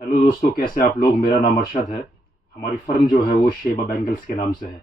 Hello दोस्तों, कैसे आप लोग। मेरा नाम अरशद है। हमारी फर्म जो है वो शेबा बैंगल्स के नाम से है।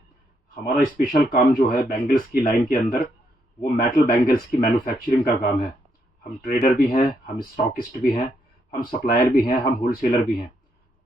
हमारा स्पेशल काम जो है बैंगल्स की लाइन के अंदर वो मेटल बैंगल्स की मैन्युफैक्चरिंग का काम है। हम ट्रेडर भी हैं, हम स्टॉकिस्ट भी हैं, हम सप्लायर भी हैं, हम होलसेलर भी हैं।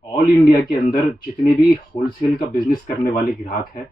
ऑल इंडिया के अंदर जितने भी होलसेल का बिजनेस करने वाले ग्राहक हैं,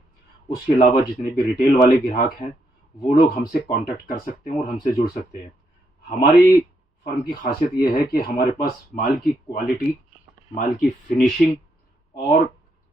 उसके अलावा जितने भी रिटेल वाले ग्राहक हैं, वो लोग हमसे कांटेक्ट कर सकते हैं और हमसे जुड़ सकते हैं। हमारी फर्म की खासियत ये है कि हमारे पास माल की क्वालिटी, माल की फिनिशिंग और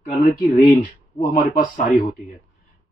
कलर की रेंज वो हमारे पास सारी होती है।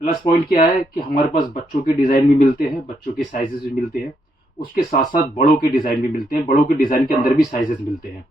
प्लस पॉइंट क्या है कि हमारे पास बच्चों के डिज़ाइन भी मिलते हैं, बच्चों के साइजेस भी मिलते हैं। उसके साथ साथ बड़ों के डिज़ाइन भी मिलते हैं, बड़ों के डिज़ाइन के अंदर भी साइजेस मिलते हैं।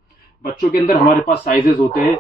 बच्चों के अंदर हमारे पास साइजेस होते हैं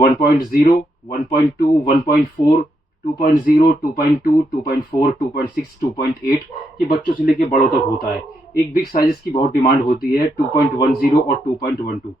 1.0, 1.2, 1.4, 2.0, 2.2, 2.4, 2.6, 2.8। ये बच्चों से लेके बड़ों तक होता है। एक बिग साइजेस की बहुत डिमांड होती है 2.10 और 2.12।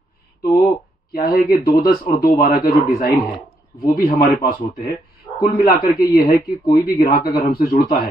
तो क्या है कि 2.10 और 2.12 का जो डिजाइन है वो भी हमारे पास होते हैं। कुल मिलाकर के ये है कि कोई भी ग्राहक अगर हमसे जुड़ता है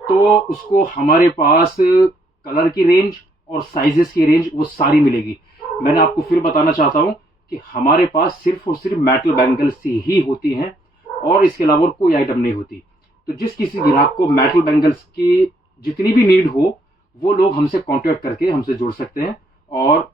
तो उसको हमारे पास कलर की रेंज और साइजेस की रेंज वो सारी मिलेगी। मैंने आपको फिर बताना चाहता हूं कि हमारे पास सिर्फ और सिर्फ मेटल बैंगल्स ही होती हैं और इसके अलावा कोई आइटम नहीं होती। तो जिस किसी ग्राहक को मेटल बैंगल्स की जितनी भी नीड हो वो लोग हमसे कांटेक्ट करके हमसे जुड़ सकते हैं और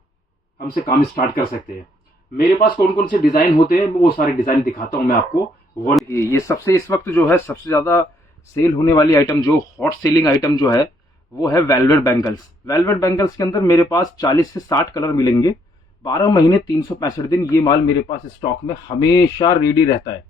हमसे काम स्टार्ट कर सकते हैं। मेरे पास कौन कौन से डिजाइन होते हैं वो सारे डिजाइन दिखाता हूं मैं आपको। ये सबसे इस वक्त जो है सबसे ज्यादा सेल होने वाली आइटम, जो हॉट सेलिंग आइटम जो है वो है वेलवेट बैंगल्स। वेलवेट बैंगल्स के अंदर मेरे पास 40 से 60 कलर मिलेंगे। 12 महीने 365 दिन ये माल मेरे पास स्टॉक में हमेशा रेडी रहता है।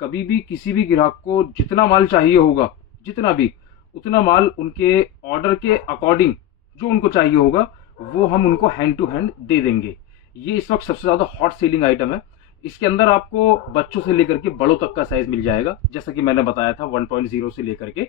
कभी भी किसी भी ग्राहक को जितना माल चाहिए होगा, जितना भी, उतना माल उनके ऑर्डर के अकॉर्डिंग जो उनको चाहिए होगा वो हम उनको हैंड टू हैंड दे देंगे। ये इस वक्त सबसे ज्यादा हॉट सेलिंग आइटम है। इसके अंदर आपको बच्चों से लेकर के बड़ों तक का साइज मिल जाएगा, जैसा कि मैंने बताया था 1.0 से लेकर के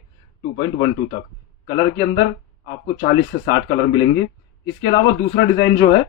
2.12 तक। कलर के अंदर आपको 40 से 60 कलर मिलेंगे। इसके अलावा दूसरा डिजाइन जो है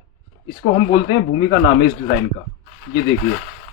इसको हम बोलते हैं भूमिका नाम है इस डिजाइन का। ये देखिए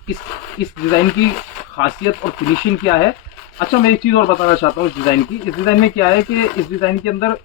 इस डिजाइन की खासियत और फिनिशिंग क्या है। अच्छा, मैं एक चीज और बताना चाहता हूँ इस डिजाइन की। इस डिजाइन में क्या है कि इस डिजाइन के अंदर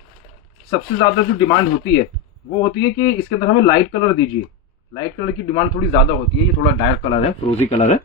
सबसे ज्यादा जो डिमांड होती है वो होती है कि इसके अंदर हमें लाइट कलर दीजिए। लाइट कलर की डिमांड थोड़ी ज्यादा होती है। ये थोड़ा डार्क कलर है, फिरोजी कलर है,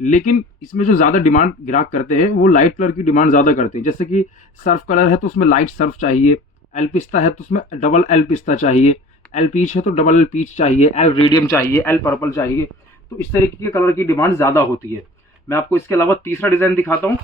लेकिन इसमें जो ज्यादा डिमांड ग्राहक करते हैं वो लाइट कलर की डिमांड ज्यादा करते हैं। जैसे कि सर्फ कलर है तो उसमें लाइट सर्फ चाहिए, एल पिस्ता है तो उसमें डबल एल पिस्ता चाहिए, एल पीच है तो डबल एल पीच चाहिए, एल रेडियम चाहिए, एल पर्पल चाहिए। तो इस तरीके के कलर की डिमांड ज्यादा होती है। मैं आपको इसके अलावा तीसरा डिजाइन दिखाता हूँ।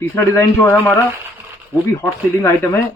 तीसरा डिजाइन जो है हमारा वो भी हॉट सेलिंग आइटम है।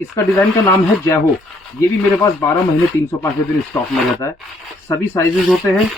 इसका डिजाइन का नाम है जय हो। ये भी मेरे पास 12 महीने 305 दिन स्टॉक में रहता है। सभी साइजेस होते हैं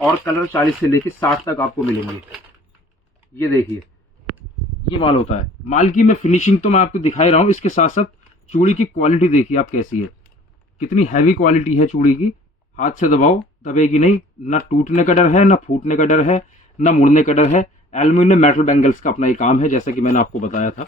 और कलर 40 से लेकर 60 तक आपको मिलेंगे। ये देखिए ये माल होता है। माल की मैं फिनिशिंग तो मैं आपको दिखा ही रहा हूँ, इसके साथ साथ चूड़ी की क्वालिटी देखिए आप कैसी है, कितनी हैवी क्वालिटी है चूड़ी की। हाथ से दबाओ दबेगी नहीं, ना टूटने का डर है, ना फूटने का डर है, ना मुड़ने का डर है। एल्यूमिनियम मेटल बैंगल्स का अपना ही काम है, जैसा कि मैंने आपको बताया था।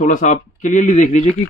थोड़ा सा आप क्लियरली देख लीजिए कि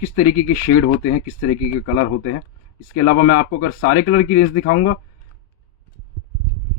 किस तरीके के शेड होते हैं, किस तरीके के कलर होते हैं। इसके अलावा मैं आपको अगर सारे कलर की रेंज दिखाऊंगा।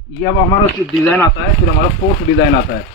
ये अब हमारा डिजाइन आता है, फिर हमारा फोर्थ डिजाइन आता है।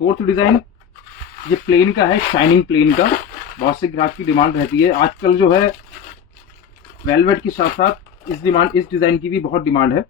फोर्थ डिजाइन ये प्लेन का है, शाइनिंग प्लेन का। बहुत से ग्राहक की डिमांड रहती है आजकल जो है वेलवेट के साथ साथ इस डिजाइन की भी बहुत डिमांड है।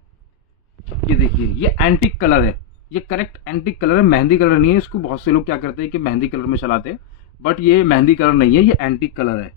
ये देखिए ये एंटिक कलर है, ये करेक्ट एंटिक कलर है, मेहंदी कलर नहीं है। इसको बहुत से लोग क्या करते हैं कि मेहंदी कलर में चलाते हैं, बट ये मेहंदी कलर नहीं है, ये एंटिक कलर है।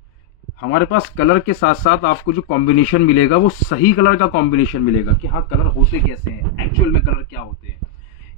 हमारे पास कलर के साथ साथ आपको जो कॉम्बिनेशन मिलेगा वो सही कलर का कॉम्बिनेशन मिलेगा कि हाँ कलर होते कैसे हैं, एक्चुअल में कलर क्या होते हैं।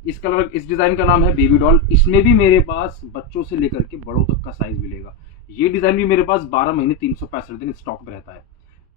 इस डिजाइन का नाम है बेबी डॉल। इसमें भी मेरे पास बच्चों से लेकर के बड़ों तक का साइज मिलेगा। ये डिजाइन भी मेरे पास 12 महीने 365 दिन स्टॉक में रहता है।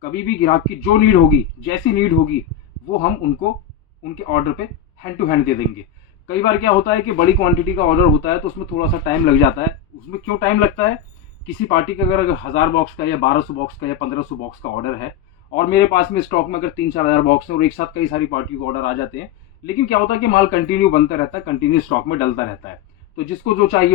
कभी भी ग्राहक की जो नीड होगी, जैसी नीड होगी, वो हम उनको उनके ऑर्डर पे हैंड टू हैंड दे देंगे। कई बार क्या होता है कि बड़ी क्वांटिटी का ऑर्डर होता है तो उसमें थोड़ा सा टाइम लग जाता है। उसमें क्यों टाइम लगता है? किसी पार्टी का अगर 1000 बॉक्स का या 1200 बॉक्स का या 1500 बॉक्स का ऑर्डर है और मेरे पास में स्टॉक में अगर 3-4 हजार बॉक्स है और एक साथ कई सारी पार्टियों को ऑर्डर आ जाते हैं, लेकिन क्या होता है कि माल कंटिन्यू बनता रहता है, कंटिन्यू स्टॉक में डलता रहता है। तो जिसको जो चाहिए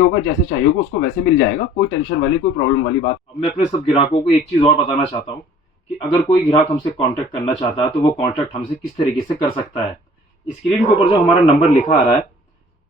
होगा, जैसे चाहिए होगा, उसको वैसे मिल जाएगा। कोई टेंशन वाली, कोई प्रॉब्लम वाली बात। अब मैं अपने सब ग्राहकों को एक चीज और बताना चाहता हूँ कि अगर कोई ग्राहक हमसे कांटेक्ट करना चाहता है तो वो कांटेक्ट हमसे किस तरीके से कर सकता है। स्क्रीन के ऊपर जो हमारा नंबर लिखा आ रहा है,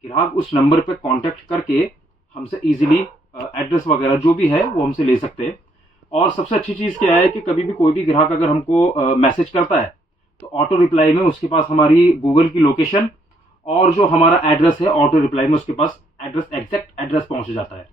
ग्राहक उस नंबर पे कांटेक्ट करके हमसे इजीली एड्रेस वगैरह जो भी है वो हमसे ले सकते हैं। और सबसे अच्छी चीज़ क्या है कि कभी भी कोई भी ग्राहक अगर हमको मैसेज करता है तो ऑटो रिप्लाई में उसके पास हमारी गूगल की लोकेशन और जो हमारा एड्रेस है ऑटो रिप्लाई में उसके पास एड्रेस, एग्जैक्ट एड्रेस पहुंच जाता है।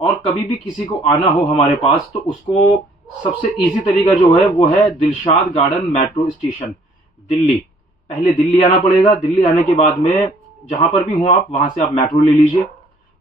और कभी भी किसी को आना हो हमारे पास तो उसको सबसे इजी तरीका जो है वो है Dilshad garden metro station, Delhi. पहले दिल्ली आना पड़ेगा, दिल्ली आने के बाद में जहां पर भी हो आप वहां से आप मेट्रो ले लीजिए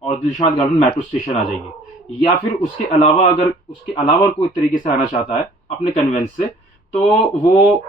और दिलशाद गार्डन मेट्रो स्टेशन आ जाइए। या फिर उसके अलावा अगर उसके अलावा कोई तरीके से आना चाहता है अपने कन्वेंस से तो वो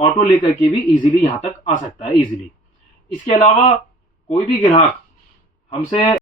ऑटो लेकर के भी इजीली यहां तक आ सकता है इजीली। इसके अलावा कोई भी ग्राहक हमसे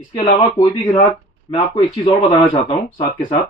इसके अलावा कोई भी ग्राहक, मैं आपको एक चीज और बताना चाहता हूं साथ के साथ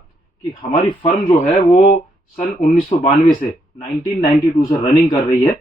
कि हमारी फर्म जो है वो सन 1992 से 1992 से रनिंग कर रही है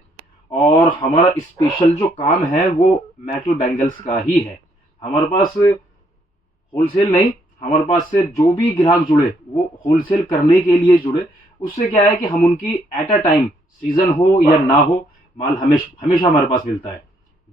और हमारा स्पेशल जो काम है वो मेटल बैंगल्स का ही है। हमारे पास होलसेल नहीं, हमारे पास से जो भी ग्राहक जुड़े वो होलसेल करने के लिए जुड़े। उससे क्या है कि हम उनकी एट अ टाइम, सीजन हो या ना हो, माल हमेशा हमारे पास मिलता है।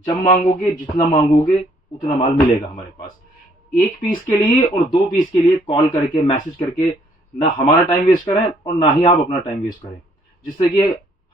जब मांगोगे, जितना मांगोगे उतना माल मिलेगा हमारे पास। एक पीस के लिए और 2 पीस के लिए कॉल करके, मैसेज करके ना हमारा टाइम वेस्ट करें और ना ही आप अपना टाइम वेस्ट करें, जिससे कि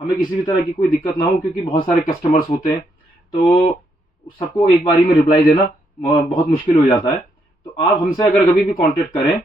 हमें किसी भी तरह की कोई दिक्कत ना हो। क्योंकि बहुत सारे कस्टमर्स होते हैं तो सबको एक बारी में रिप्लाई देना बहुत मुश्किल हो जाता है। तो आप हमसे अगर कभी भी कांटेक्ट करें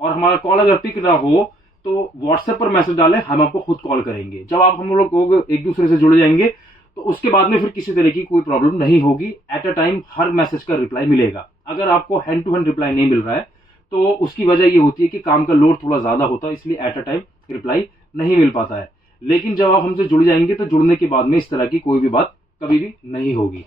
और हमारा कॉल अगर पिक ना हो तो व्हाट्सएप पर मैसेज डालें, हम आपको खुद कॉल करेंगे। जब आप हम लोग एक दूसरे से जुड़ जाएंगे तो उसके बाद में फिर किसी तरह की कोई प्रॉब्लम नहीं होगी। At a time her message का रिप्लाई मिलेगा। अगर आपको हैंड टू हैंड रिप्लाई नहीं मिल रहा है तो उसकी वजह ये होती है कि काम का लोड थोड़ा ज्यादा होता है, इसलिए एट अ टाइम रिप्लाई नहीं मिल पाता है। लेकिन जब आप हमसे जुड़ जाएंगे तो जुड़ने के बाद में इस तरह की कोई भी बात कभी भी नहीं होगी।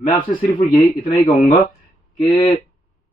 मैं आपसे सिर्फ यही इतना ही कहूंगा कि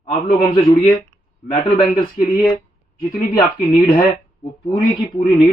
आप लोग हमसे जुड़िए। मेटल बैंगल्स के लिए जितनी भी आपकी नीड है वो पूरी की पूरी नीड